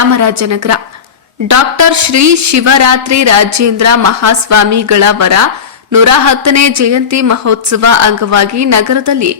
Chamarajanagar doctor Shri Shivaratri Rajendra ಮಹಾಸ್ವಾಮಿಗಳವರ 110ನೇ ಜಯಂತಿ ಮಹೋತ್ಸವ ಅಂಗವಾಗಿ ನಗರದಲ್ಲಿ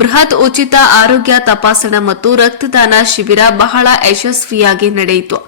ಬೃಹತ್ ಉಚಿತ ಆರೋಗ್ಯ ತಪಾಸಣಾ ಮತ್ತು ರಕ್ತದಾನ ಶಿಬಿರ ಬಹಳ ಯಶಸ್ವಿಯಾಗಿ ನಡೆಯಿತು.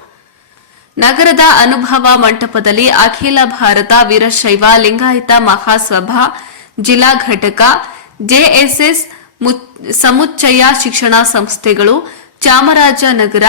ನಗರದ ಅನುಭವ ಮಂಟಪದಲ್ಲಿ ಅಖಿಲ ಭಾರತ ವೀರಶೈವ ಲಿಂಗಾಯತ ಮಹಾಸಭಾ ಜಿಲ್ಲಾ ಘಟಕ, ಜೆಎಸ್ಎಸ್ ಸಮುಚ್ಚಯ ಶಿಕ್ಷಣ ಸಂಸ್ಥೆಗಳು, ಚಾಮರಾಜನಗರ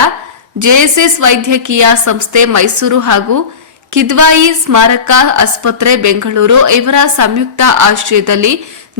ಜೆಎಸ್ಎಸ್ ವೈದ್ಯಕೀಯ ಸಂಸ್ಥೆ ಮೈಸೂರು ಹಾಗೂ ಕಿದ್ವಾಯಿ ಸ್ಮಾರಕ ಆಸ್ಪತ್ರೆ ಬೆಂಗಳೂರು ಇವರ ಸಂಯುಕ್ತ ಆಶ್ರಯದಲ್ಲಿ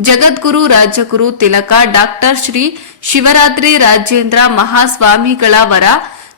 ಜಗದ್ಗುರು ರಾಜಗುರು ತಿಲಕ ಡಾಕ್ಟರ್ ಶ್ರೀ ಶಿವರಾತ್ರಿ ರಾಜೇಂದ್ರ ಮಹಾಸ್ವಾಮಿಗಳವರ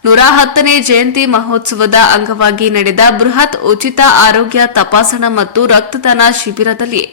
110ನೇ ಜಯಂತಿ ಮಹೋತ್ಸವದ ಅಂಗವಾಗಿ ನಡೆದ ಬೃಹತ್ ಉಚಿತ ಆರೋಗ್ಯ ತಪಾಸಣಾ ಮತ್ತು ರಕ್ತದಾನ ಶಿಬಿರದಲ್ಲಿ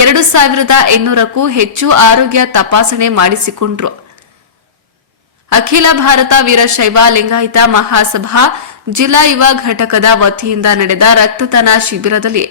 2,800ಕ್ಕೂ ಹೆಚ್ಚು ಆರೋಗ್ಯ ತಪಾಸಣೆ ಮಾಡಿಸಿಕೊಂಡರು. ಅಖಿಲ ಭಾರತ ವೀರಶೈವ ಲಿಂಗಾಯತ ಮಹಾಸಭಾ ಜಿಲ್ಲಾ ಯುವ ಘಟಕದ ವತಿಯಿಂದ ನಡೆದ ರಕ್ತದಾನ ಶಿಬಿರದಲ್ಲಿ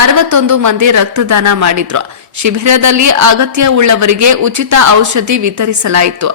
61 ಮಂದಿ ರಕ್ತದಾನ ಮಾಡಿದ್ರು. ಶಿಬಿರದಲ್ಲಿ ಅಗತ್ಯವುಳ್ಳವರಿಗೆ ಉಚಿತ ಔಷಧಿ ವಿತರಿಸಲಾಯಿತು.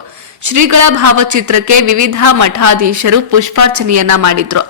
ಶ್ರೀಗಳ ಭಾವಚಿತ್ರಕ್ಕೆ ವಿವಿಧ ಮಠಾಧೀಶರು ಪುಷ್ಪಾರ್ಚನೆಯನ್ನ ಮಾಡಿದ್ರು.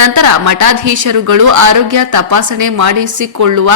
ನಂತರ ಮಠಾಧೀಶರುಗಳು ಆರೋಗ್ಯ ತಪಾಸಣೆ ಮಾಡಿಸಿಕೊಳ್ಳುವ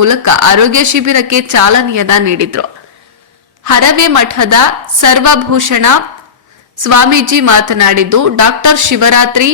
ಮೂಲಕ ಆರೋಗ್ಯ ಶಿಬಿರಕ್ಕೆ ಚಾಲನೆಯನ್ನ ನೀಡಿದ್ರು. ಹರವೆ ಮಠದ ಸರ್ವಭೂಷಣ ಸ್ವಾಮೀಜಿ ಮಾತನಾಡಿದ್ದು, ಡಾಕ್ಟರ್ ಶಿವರಾತ್ರಿ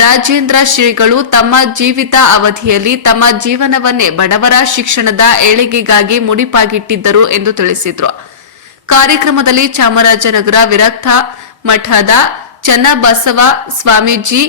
ರಾಜೇಂದ್ರ ಶ್ರೀಗಳು ತಮ್ಮ ಜೀವಿತ ಅವಧಿಯಲ್ಲಿ ತಮ್ಮ ಜೀವನವನ್ನೇ ಬಡವರ ಶಿಕ್ಷಣದ ಏಳಿಗೆಗಾಗಿ ಮುಡಿಪಾಗಿಟ್ಟಿದ್ದರು ಎಂದು ತಿಳಿಸಿದರು. ಕಾರ್ಯಕ್ರಮದಲ್ಲಿ ಚಾಮರಾಜನಗರ ವಿರಕ್ತ ಮಠದ ಚನ್ನಬಸವ ಸ್ವಾಮೀಜಿ,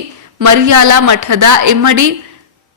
ಮರಿಯಾಲ ಮಠದ ಇಮ್ಮಡಿ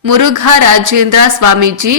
ಮುರುಘಾ ರಾಜೇಂದ್ರ ಸ್ವಾಮೀಜಿ,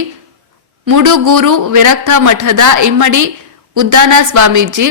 ಮುಡುಗೂರು ವಿರಕ್ತ ಮಠದ ಇಮ್ಮಡಿ ಉದ್ದಾನ ಸ್ವಾಮೀಜಿ,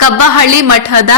ಕಬ್ಬಹಳ್ಳಿ ಮಠದ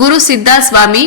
ಗುರುಸಿದ್ದ ಸ್ವಾಮಿ,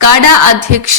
ಕಾಡಾ ಅಧ್ಯಕ್ಷ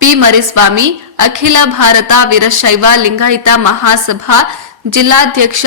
ಪಿ ಮರಿಸ್ವಾಮಿ, ಅಖಿಲ ಭಾರತ ವೀರಶೈವ ಲಿಂಗಾಯತ ಮಹಾಸಭಾ ಜಿಲ್ಲಾಧ್ಯಕ್ಷ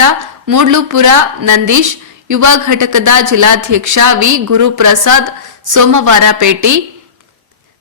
ಮೂಡ್ಲುಪುರ ನಂದೀಶ್, ಯುವ ಘಟಕದ ಜಿಲ್ಲಾಧ್ಯಕ್ಷ ವಿ ಗುರುಪ್ರಸಾದ್ ಸೋಮವಾರಪೇಟೆ,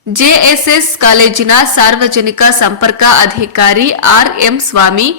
ಜೆಎಸ್ಎಸ್ ಕಾಲೇಜಿನ ಸಾರ್ವಜನಿಕ ಸಂಪರ್ಕ ಅಧಿಕಾರಿ ಆರ್ಎಂ ಸ್ವಾಮಿ,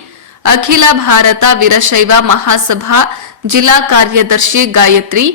ಅಖಿಲ ಭಾರತ ವೀರಶೈವ ಮಹಾಸಭಾ ಜಿಲ್ಲಾ ಕಾರ್ಯದರ್ಶಿ ಗಾಯತ್ರಿ,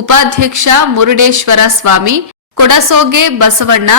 ಉಪಾಧ್ಯಕ್ಷ ಮುರುಡೇಶ್ವರ ಸ್ವಾಮಿ, ಕೊಡಸೋಗೆ ಬಸವಣ್ಣ,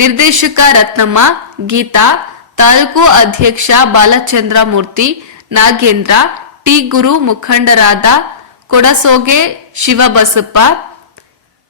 ನಿರ್ದೇಶಕ ರತ್ನಮ್ಮ, ಗೀತಾ, ತಾಲೂಕು ಅಧ್ಯಕ್ಷ ಬಾಲಚಂದ್ರ ಮೂರ್ತಿ, ನಾಗೇಂದ್ರ, ಟಿ ಗುರು, ಮುಖಂಡರಾದ ಕೊಡಸೋಗೆ ಶಿವಬಸಪ್ಪ,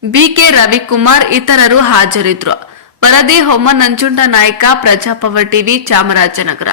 ಬಿಕೆ ರವಿಕುಮಾರ್ ಇತರರು ಹಾಜರಿದ್ದರು. ವರದಿ ಹೊಮ್ಮ ನಂಜುಂಡ ನಾಯಕ, ಪ್ರಜಾಪವರ್ ಟಿವಿ, ಚಾಮರಾಜನಗರ.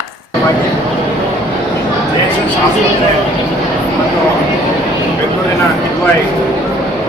ಬೆಂಗಳೂರಿನ ಕಿದ್ವಾಯಿ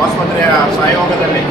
ಆಸ್ಪತ್ರೆಯ ಸಹಯೋಗದಲ್ಲಿ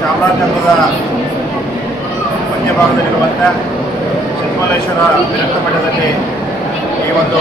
ಚಾಮರಾಜನಗರದ ಮಧ್ಯಭಾಗದಲ್ಲಿರುವಂಥ ಸಿದ್ದಮಲ್ಲೇಶ್ವರ ವಿರಕ್ತ ಮಠದಲ್ಲಿ ಈ ಒಂದು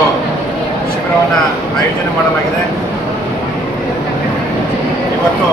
ಶಿಬಿರವನ್ನು ಆಯೋಜನೆ ಮಾಡಲಾಗಿದೆ. ಇವತ್ತು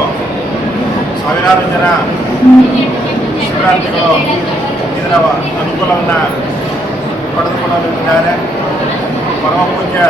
ಸಾವಿರಾರು ಜನ ಶಿಬಿರಾರ್ಥಿಗಳು ಇದರ ಅನುಕೂಲವನ್ನು ಪಡೆದುಕೊಳ್ಳಲಿದ್ದಾರೆ. ಪರಮ ಪೂಜ್ಯ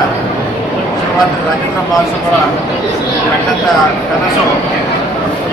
ಶಿವರಾತ್ರಿ ರಾಜೇಂದ್ರ ಮಹಾಸ್ವಾಮಿಗಳ ಕಂಡಂಥ ಕನಸು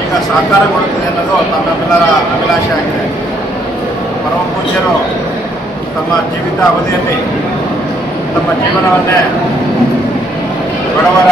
ಈಗ ಸಾಕಾರಗೊಳ್ಳುತ್ತದೆ ಅನ್ನೋದು ತಮ್ಮೆಲ್ಲರ ಅಭಿಲಾಷೆ ಆಗಿದೆ. ಪರಮ ಪೂಜ್ಯರು ತಮ್ಮ ಜೀವಿತ ಅವಧಿಯಲ್ಲಿ ತಮ್ಮ ಜೀವನವನ್ನೇ ಬಡವರ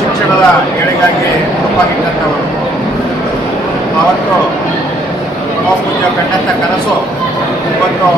ಶಿಕ್ಷಣದ ಏಳಿಗಾಗಿ ಮುಡುಪಾಗಿಟ್ಟಂಥವರು. ಅವತ್ತು ಪರಮ ಪೂಜ್ಯ ಕಂಡಂಥ ಕನಸು ಇವತ್ತು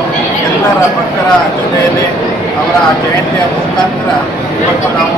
ಎಲ್ಲರ ಭಕ್ತರ ಜೊತೆಯಲ್ಲಿ ಅವರ ಜಯಂತಿಯ ಮುಖಾಂತರ ಇವತ್ತು ನಾವು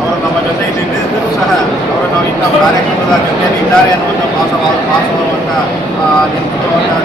ಅವರು ನಮ್ಮ ಜೊತೆ ಇದ್ದರೂ ಸಹ ಅವರು ನಾವು ಇಂಥ ಕಾರ್ಯಕ್ರಮದ ಜೊತೆಯಲ್ಲಿ ಇದ್ದಾರೆ ಅನ್ನುವಂಥ ಭಾಸವಾಗುವಂಥ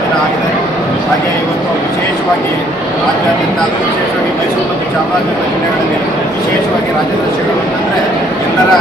ದಿನ ಆಗಿದೆ. ಹಾಗೆ ಇವತ್ತು ವಿಶೇಷವಾಗಿ ರಾಜ್ಯಾದ್ಯಂತ, ಅದು ವಿಶೇಷವಾಗಿ ಮೈಸೂರು ಮತ್ತು ಚಾಮರಾಜನಗರ ಜಿಲ್ಲೆಗಳಲ್ಲಿ ವಿಶೇಷವಾಗಿ ರಾಜೇಂದ್ರ ಶ್ರೀಗಳು ಅಂತಂದರೆ ಎಲ್ಲರ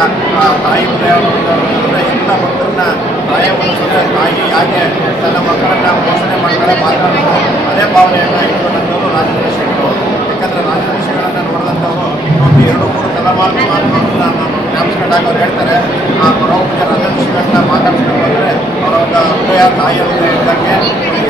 ತಾಯಿ ಹೃದಯವಂತಂದರೆ ಎಲ್ಲ ಭಕ್ತರನ್ನ ತಾಯಿಯ ಮನಸ್ಸಂದರೆ ತಾಯಿ ಯಾಕೆ ತನ್ನ ಮಕ್ಕಳನ್ನು ಪೋಷಣೆ ಮಾಡ್ತಾರೆ ಮಾತಾಡೋದು ಅದೇ ಭಾವನೆಯನ್ನು ಇಟ್ಕೊಂಡಂಥವ್ರು ರಾಜೇಂದ್ರ ಶ್ರೀಗಳು. ಯಾಕಂದರೆ ರಾಜೇಂದ್ರ ಶ್ರೀಗಳನ್ನು ನೋಡಿದಂಥವರು ಒಂದು 2-3 ತಲೆಮಾರುಗಳನ್ನ ಜ್ಞಾಪಿಸ್ಕೊಂಡಾಗ ಅವ್ರು ಹೇಳ್ತಾರೆ, ಆ ಪರಮಪೂಜ್ಯ ರಾಜೇಂದ್ರ ಶ್ರೀಗಳನ್ನ ಮಾತಾಡಿಸ್ಕೊಂಡು ಅಂದರೆ ಅವರ ಒಂದು ಹೃದಯ, ತಾಯಿಯ ಹೃದಯ ಇದ್ದಕ್ಕೆ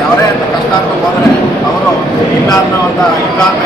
ಯಾರೇ ಅಂತ ಕಷ್ಟ ಅಂತ ಹೋದರೆ ಅವರು ಇಲ್ಲ ಅಂತ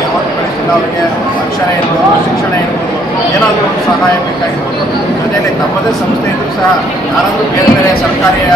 ಯಾವತ್ತೂ ಕಳಿಸಿಲ್ಲ. ಅವರಿಗೆ ಅಕ್ಷರ ಇರ್ಬೋದು, ಶಿಕ್ಷಣ ಇರ್ಬೋದು, ಏನಾದರೂ ಒಂದು ಸಹಾಯ ಬೇಕಾಗಿರ್ಬೋದು. ಜೊತೆಯಲ್ಲಿ ತಮ್ಮದೇ ಸಂಸ್ಥೆ ಇದ್ದರೂ ಸಹ ಯಾರಾದರೂ ಬೇರೆ ಬೇರೆ ಸರ್ಕಾರಿಯ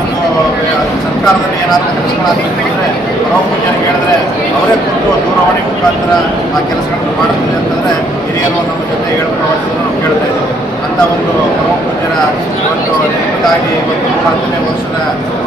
ಒಂದು ಸರ್ಕಾರದಲ್ಲಿ ಏನಾದರೂ ಕೆಲಸಗಳಾಗಬೇಕು ಅಂದರೆ ಪರಮಪೂಜ್ಯರಿಗೆ ಹೇಳಿದ್ರೆ ಅವರೇ ಕೂತು ದೂರವಾಣಿ ಮುಖಾಂತರ ಆ ಕೆಲಸಗಳನ್ನು ಮಾಡುತ್ತದೆ ಅಂತಂದರೆ ಹಿರಿಯರು ನಮ್ಮ ಜೊತೆ ಹೇಳ್ಕೊಳ್ಳೋದು ನಾವು ಕೇಳ್ತಾ ಇದ್ದೀವಿ. ಅಂತ ಒಂದು ಪರಮ ಪೂಜ್ಯರ ಇವತ್ತು ನೆನಪಿಗಾಗಿ ಇವತ್ತು 110ನೇ ವರ್ಷದ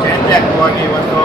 ಜಯಂತಿ ಅಂಗವಾಗಿ ಇವತ್ತು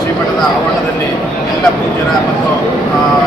ಶ್ರೀಮಠದ ಆವರಣದಲ್ಲಿ ಎಲ್ಲ ಪೂಜ್ಯರ ಮತ್ತು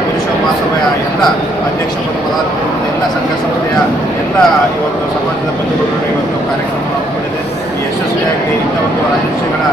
ವೀರಶೈವ ಮಹಾಸಭೆಯ ಎಲ್ಲ ಅಧ್ಯಕ್ಷ ಮತ್ತು ಪದಾಧಿಕಾರಿಗಳು ಎಲ್ಲ ಸಂಘ ಸಂಸ್ಥೆಯ ಎಲ್ಲ ಇವತ್ತು ಸಮಾಜದ ಬಂಧುಗಳು ಇವತ್ತು ಕಾರ್ಯಕ್ರಮ ಹಮ್ಮಿಕೊಂಡಿದೆ. ಈ ಯಶಸ್ವಿಯಾಗಿ ಇಂಥ ಒಂದು ರಾಜರ್ಷಿಗಳ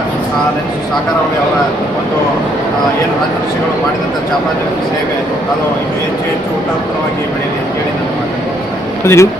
ನೆನಪು ಸಾಕಾರವಾಗಿ ಅವರ ಒಂದು ಏನು ರಾಜರ್ಷಿಗಳು ಮಾಡಿದಂಥ ಚಾಮರಾಜನಗರ ಸೇವೆ ಅದು ಇನ್ನೂ ಹೆಚ್ಚು ಹೆಚ್ಚು ಉತ್ತಮವಾಗಿ ಬೆಳೆಯಲಿ ಅಂತೇಳಿ ನಾನು ಮಾತಾಡ್ತೀನಿ.